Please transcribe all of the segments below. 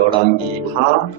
열왕기하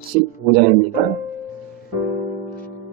15장입니다.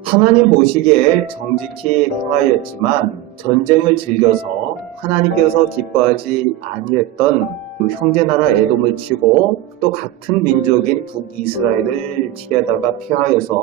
하나님 보시기에 정직히 행하였지만 전쟁을 즐겨서 하나님께서 기뻐하지 아니했던 그 형제나라 에돔을 치고 또 같은 민족인 북이스라엘을 치려다가 피하여서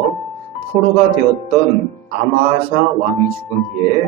포로가 되었던 아마샤 왕이 죽은 뒤에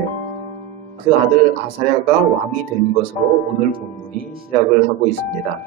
그 아들 아사랴가 왕이 된 것으로 오늘 본문이 시작을 하고 있습니다.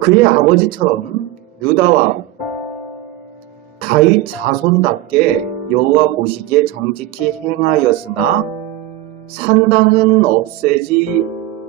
그의 아버지처럼 유다왕 다윗 자손답게 여호와 보시기에 정직히 행하였으나 산당은 없애지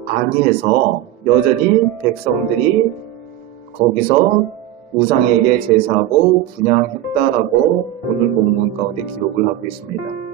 아니해서 여전히 백성들이 거기서 우상에게 제사하고 분향했다라고 오늘 본문 가운데 기록을 하고 있습니다.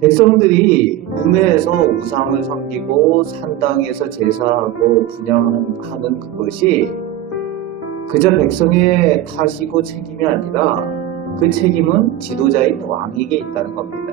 백성들이 문회에서 우상을 섬기고 산당에서 제사하고 분향하는 그것이 그저 백성의 탓이고 책임이 아니라 그 책임은 지도자인 왕에게 있다는 겁니다.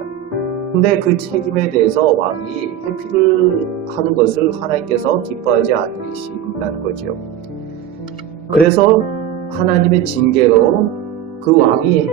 근데 그 책임에 대해서 왕이 회피를 하는 것을 하나님께서 기뻐하지 않으신다는 거죠. 그래서 하나님의 징계로 그 왕이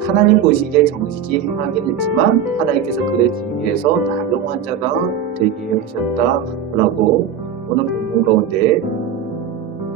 하나님 보시기에 정직히 행하긴 했지만 하나님께서 그의 징계에서 나병 환자가 되게 하셨다라고 오늘 본문 가운데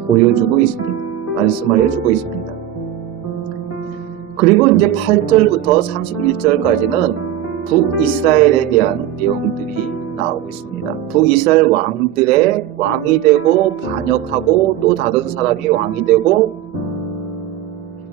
보여주고 있습니다. 말씀하여 주고 있습니다. 그리고 이제 8절부터 31절까지는 북이스라엘에 대한 내용들이 나오고 있습니다. 북이스라엘 왕들의 왕이 되고 반역하고 또 다른 사람이 왕이 되고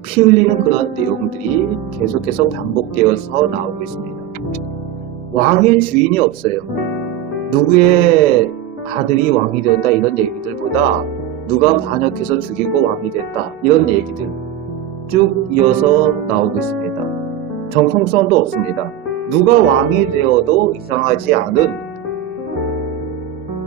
피 흘리는 그런 내용들이 계속해서 반복되어서 나오고 있습니다. 왕의 주인이 없어요. 누구의 아들이 왕이 되었다 이런 얘기들보다 누가 반역해서 죽이고 왕이 됐다 이런 얘기들 쭉 이어서 나오고 있습니다. 정통성도 없습니다. 누가 왕이 되어도 이상하지 않은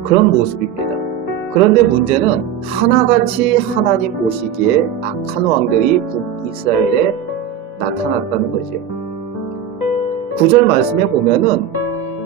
그런 모습입니다. 그런데 문제는 하나같이 하나님 보시기에 악한 왕들이 북이스라엘에 나타났다는 거죠. 9절 말씀에 보면은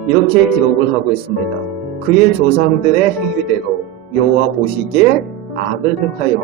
이렇게 기록을 하고 있습니다. 그의 조상들의 행위대로 여호와 보시기에 악을 행하여.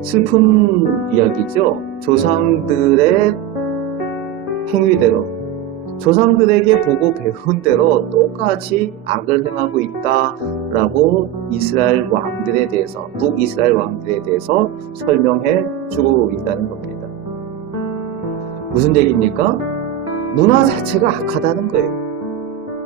슬픈 이야기죠. 조상들의 행위대로 조상들에게 보고 배운 대로 똑같이 악을 행하고 있다라고 이스라엘 왕들에 대해서 북이스라엘 왕들에 대해서 설명해 주고 있다는 겁니다. 무슨 얘기입니까? 문화 자체가 악하다는 거예요.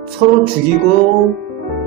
서로 죽이고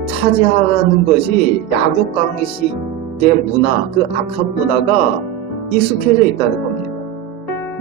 차지하는 것이 약육강식의 문화, 그 악한 문화가 익숙해져 있다는 겁니다.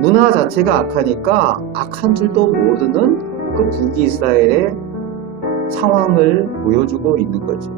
문화 자체가 악하니까 악한 줄도 모르는 그 북이스라엘의 상황을 보여주고 있는 거죠.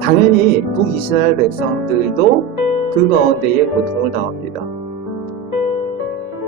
당연히 북이스라엘 백성들도 그 가운데에 고통을 당합니다.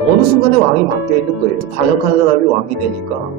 어느 순간에 왕이 바뀌어 있는 거예요. 반역한 사람이 왕이 되니까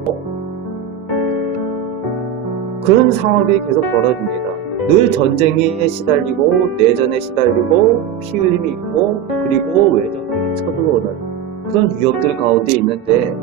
그런 상황들이 계속 벌어집니다. 늘 전쟁에 시달리고 내전에 시달리고 피 흘림이 있고 그리고 외적들이 쳐들어오는 그런 위협들 가운데 있는데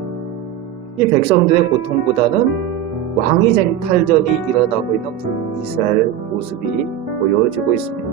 이 백성들의 고통보다는 왕위 쟁탈전이 일어나고 있는 북이스라엘 모습이 보여지고 있습니다.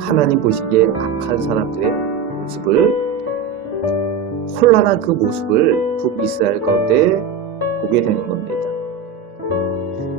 하나님 보시기에 악한 사람들의 모습을 혼란한 그 모습을 북이스라엘 가운데 보게 되는 겁니다.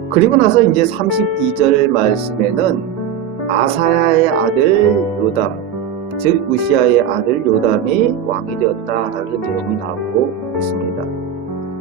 그리고 나서 이제 32절 말씀에는 아사야의 아들 요담, 즉 우시아의 아들 요담이 왕이 되었다라는 내용이 나오고 있습니다.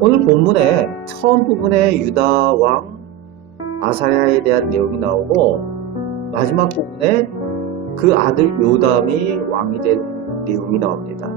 오늘 본문의 처음 부분에 유다 왕 아사야에 대한 내용이 나오고 마지막 부분에 그 아들 요담이 왕이 된 내용이 나옵니다.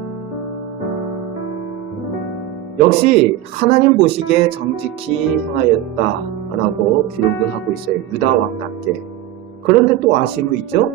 역시 하나님 보시기에 정직히 행하였다라고 기록을 하고 있어요. 유다 왕답게. 그런데 또 아쉬움이 있죠?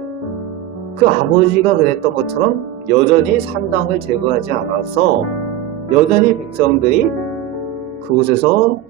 그 아버지가 그랬던 것처럼 여전히 산당을 제거하지 않아서 여전히 백성들이 그곳에서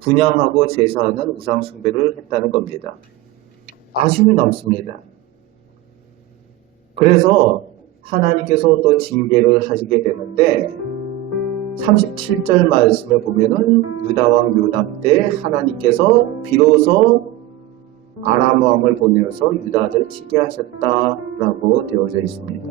분향하고 제사하는 우상 숭배를 했다는 겁니다. 아쉬움이 남습니다. 그래서 하나님께서 또 징계를 하시게 되는데 37절 말씀에 보면은 유다왕 요담 때 하나님께서 비로소 아람 왕을 보내어서 유다를 치게 하셨다라고 되어져 있습니다.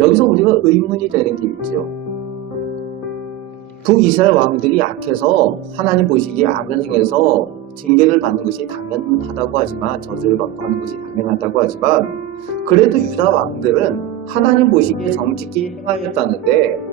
여기서 우리가 의문이 되는 게 있죠. 북이스라엘 왕들이 약해서 하나님 보시기에 악을 행해서 징계를 받는 것이 당연하다고 하지만, 저주를 받고 하는 것이 당연하다고 하지만, 그래도 유다 왕들은 하나님 보시기에 정직히 행하였다는데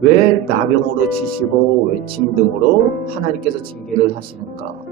왜 나병으로 치시고 외침 등으로 하나님께서 징계를 하시는가?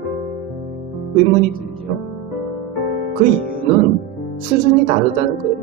의문이 들지요. 그 이유는 수준이 다르다는 거예요.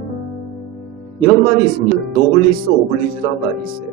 이런 말이 있습니다. 노블리스 오블리주라는 말이 있어요.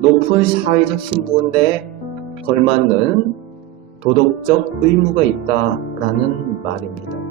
높은 사회적 신분에 걸맞는 도덕적 의무가 있다라는 말입니다.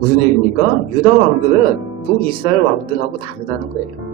무슨 얘기입니까? 유다 왕들은 북이스라엘 왕들하고 다르다는 거예요.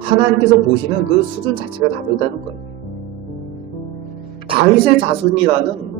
하나님께서 보시는 그 수준 자체가 다르다는 거예요. 다윗의 자손이라는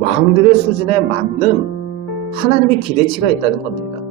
왕들의 수준에 맞는 하나님의 기대치가 있다는 겁니다.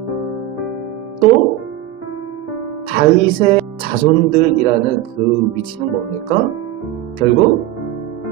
또 다윗의 자손들이라는 그 위치는 뭡니까? 결국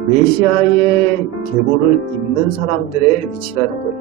메시아의 계보를 잇는 사람들의 위치라는 거예요.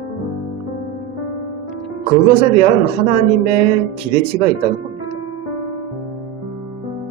그것에 대한 하나님의 기대치가 있다는 겁니다.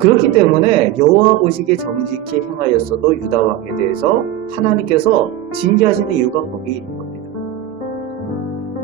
그렇기 때문에 여호와 보시기에 정직히 행하였어도 유다 왕에 대해서 하나님께서 징계하시는 이유가 거기 있는 겁니다.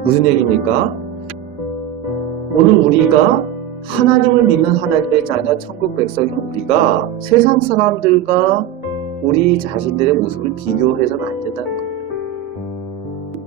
무슨 얘기입니까? 오늘 우리가 하나님을 믿는 하나님의 자녀 천국 백성인 우리가 세상 사람들과 우리 자신들의 모습을 비교해서는 안 된다는 겁니다.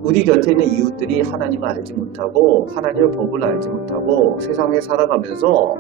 우리 곁에 있는 이웃들이 하나님을 알지 못하고 하나님의 법을 알지 못하고 세상에 살아가면서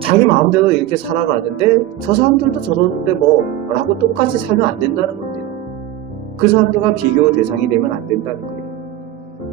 자기 마음대로 이렇게 살아가는데 저 사람들도 저러는데 뭐 라고 똑같이 살면 안 된다는 겁니다. 그 사람들과 비교 대상이 되면 안 된다는 거예요.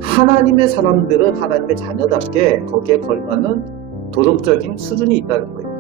하나님의 사람들은 하나님의 자녀답게 거기에 걸맞는 도덕적인 수준이 있다는 거예요.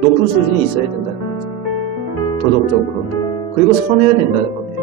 높은 수준이 있어야 된다는 거죠. 도덕적으로도. 그리고 선해야 된다는 겁니다.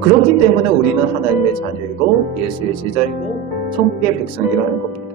그렇기 때문에 우리는 하나님의 자녀이고 예수의 제자이고 천국의 백성이라는 겁니다.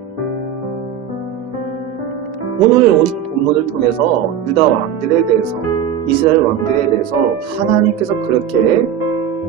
오늘 본문을 통해서 유다 왕들에 대해서, 이스라엘 왕들에 대해서 하나님께서 그렇게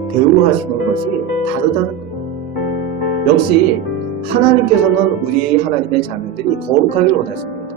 대우하시는 것이 다르다는 거예요. 역시 하나님께서는 우리 하나님의 자녀들이 거룩하길 원하십니다.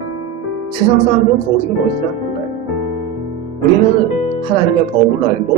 세상 사람들은 거룩을 원하지 않는다요. 우리는 하나님의 법을 알고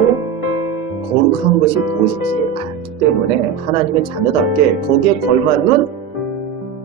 거룩한 것이 무엇인지 알기 때문에 하나님의 자녀답게 거기에 걸맞는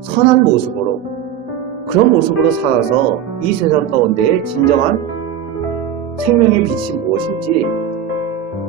선한 모습으로, 그런 모습으로 살아서 이 세상 가운데에 진정한 생명의 빛이 무엇인지,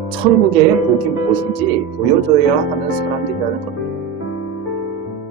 천국의 복이 무엇인지 보여줘야 하는 사람들이라는 겁니다.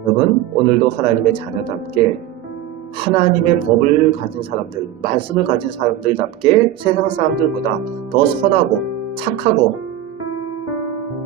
여러분, 오늘도 하나님의 자녀답게 하나님의 법을 가진 사람들, 말씀을 가진 사람들답게 세상 사람들보다 더 선하고 착하고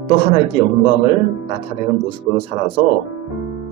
또 하나님께 영광을 나타내는 모습으로 살아서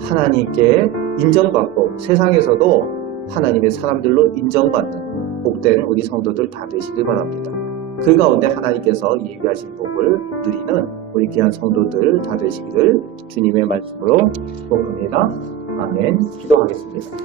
하나님께 인정받고 세상에서도 하나님의 사람들로 인정받는 복된 우리 성도들 다 되시길 바랍니다. 그 가운데 하나님께서 예비하신 복을 누리는 우리 귀한 성도들 다 되시기를 주님의 말씀으로 축복합니다. 아멘. 기도하겠습니다.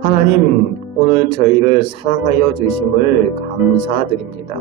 하나님, 오늘 저희를 사랑하여 주심을 감사드립니다.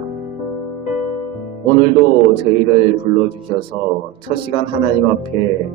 오늘도 저희를 불러주셔서 첫 시간 하나님 앞에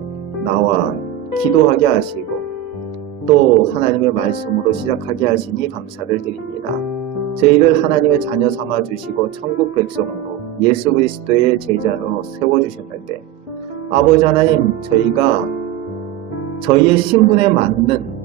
나와 기도하게 하시고 또 하나님의 말씀으로 시작하게 하시니 감사를 드립니다. 저희를 하나님의 자녀 삼아 주시고 천국 백성으로 예수 그리스도의 제자로 세워주셨는데, 아버지 하나님, 저희가 저희의 신분에 맞는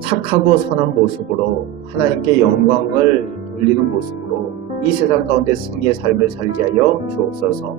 착하고 선한 모습으로 하나님께 영광을 돌리는 모습으로 이 세상 가운데 승리의 삶을 살게 하여 주옵소서.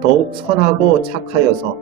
더욱 선하고 착하여서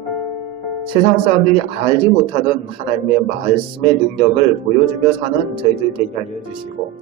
세상 사람들이 알지 못하던 하나님의 말씀의 능력을 보여주며 사는 저희들 되게 하여 주시고,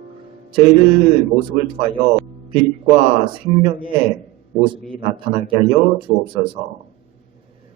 저희들 모습을 통하여 빛과 생명의 모습이 나타나게 하여 주옵소서.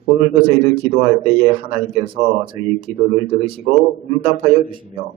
오늘도 저희들 기도할 때에 하나님께서 저희의 기도를 들으시고 응답하여 주시며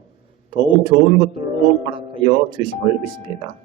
더욱 좋은 것들로 허락하여 주심을 믿습니다.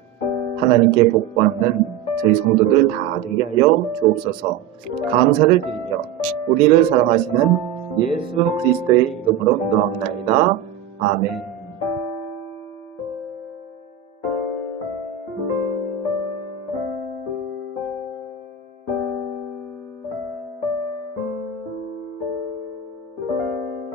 하나님께 복받는 저희 성도들 다 되게 하여 주옵소서. 감사를 드리며 우리를 사랑하시는 예수 그리스도의 이름으로 기도합니다. 아멘.